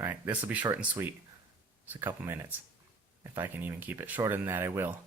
All right, this will be short and sweet. It's a couple minutes. If I can even keep it shorter than that, I will.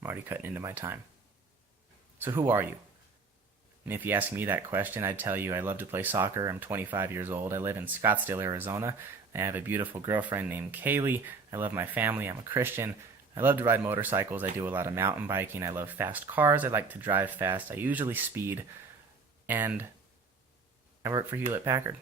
I'm already cutting into my time. So who are you? And if you ask me that question, I'd tell you I love to play soccer. I'm 25 years old. I live in Scottsdale, Arizona. I have a beautiful girlfriend named Kaylee. I love my family. I'm a Christian. I love to ride motorcycles. I do a lot of mountain biking. I love fast cars. I like to drive fast. I usually speed. And I work for Hewlett Packard.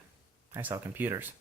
I sell computers.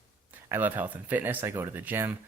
I love health and fitness. I go to the gym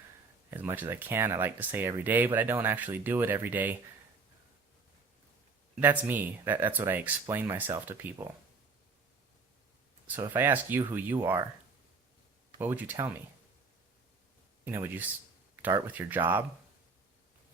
as much as I can. I like to say every day, but I don't actually do it every day. That's me. That's what I explain myself to people. So if I ask you who you are, what would you tell me? Would you start with your job?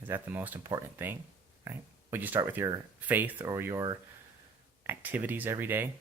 Is that the most important thing, right? Would you start with your faith or your activities every day?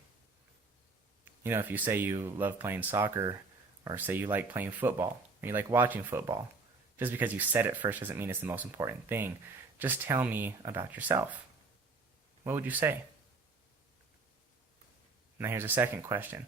If you say you love playing soccer, or say you like playing football, or you like watching football, just because you said it first doesn't mean it's the most important thing. Just tell me about yourself. What would you say? Now here's a second question.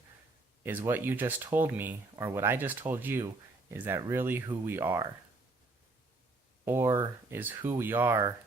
Is what you just told me, or what I just told you, is that really who we are? Or is who we are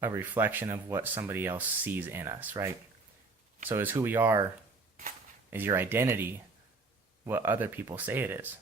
a reflection of what somebody else sees in us, right? So is who we are, is your identity what other people say it is?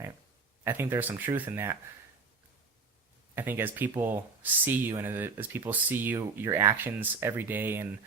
Right? I think there's some truth in that. I think as people see you, and as people see your actions every day, and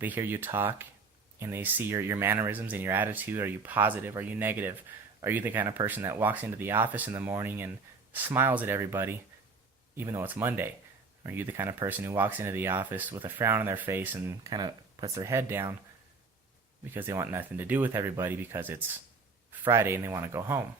they hear you talk, and they see your mannerisms and your attitude, are you positive? Are you negative? Are you the kind of person that walks into the office in the morning and smiles at everybody, even though it's Monday? Are you the kind of person who walks into the office with a frown on their face and kind of puts their head down because they want nothing to do with everybody because it's Friday and they want to go home?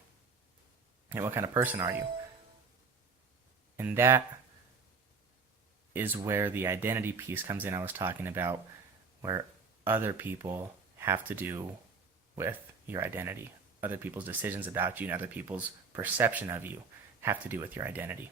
And what kind of person are you? And that is where the identity piece comes in I was talking about, where other people have to do with your identity. Other people's decisions about you and other people's perception of you have to do with your identity.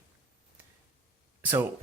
So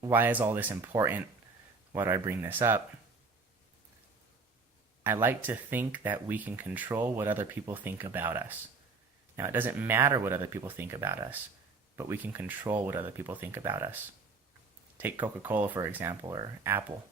why is all this important? Why do I bring this up? I like to think that we can control what other people think about us. Now, it doesn't matter what other people think about us, but we can control what other people think about us. Take Coca-Cola, for example, or Apple,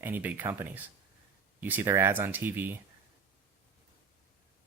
any big companies. You see their ads on TV.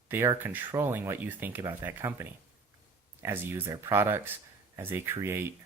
They are controlling what you think about that company. As you use their products, as they create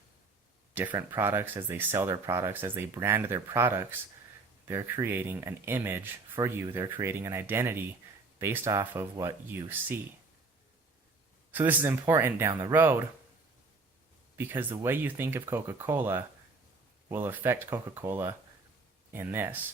different products, as they sell their products, as they brand their products, they're creating an image for you. They're creating an identity based off of what you see. So this is important down the road because the way you think of Coca-Cola will affect Coca-Cola in this.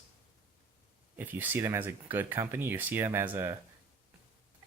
If you see them as a good company, you see them as a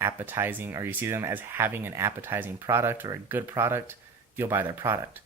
appetizing, or you see them as having an appetizing product or a good product, you'll buy their product.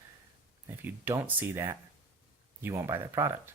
If you don't see that, you won't buy their product.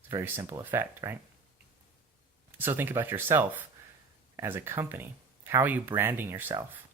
It's a very simple effect, right? So think about yourself as a company. How are you branding yourself?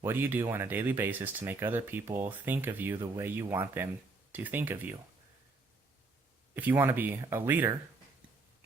What do you do on a daily basis to make other people think of you the way you want them to think of you? If you want to be a leader,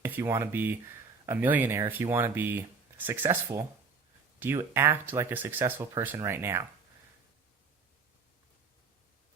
if you want to be a millionaire, if you want to be successful, do you act like a successful person right now?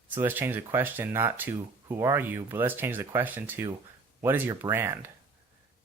So let's change the question not to who are you, but let's change the question to what is your brand?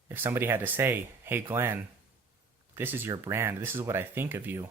If somebody had to say, hey Glenn, this is your brand, this is what I think of you,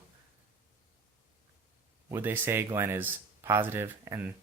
would they say Glenn is positive and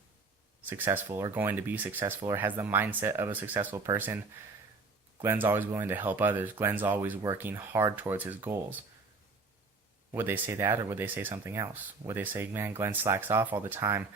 successful, or going to be successful, or has the mindset of a successful person? Glenn's always willing to help others. Glenn's always working hard towards his goals. Would they say that, or would they say something else? Would they say, man, Glenn slacks off all the time.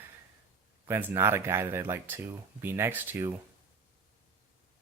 Glenn's not a guy that I'd like to be next to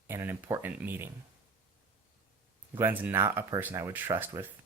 in an important meeting. Glenn's not a person I would trust with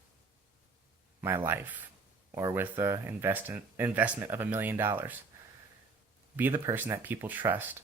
my life or with the investment of $1 million. Be the person that people trust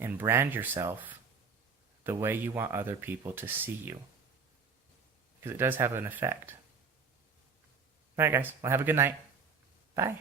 and brand yourself the way you want other people to see you, because it does have an effect. All right, guys. Well, have a good night. Bye.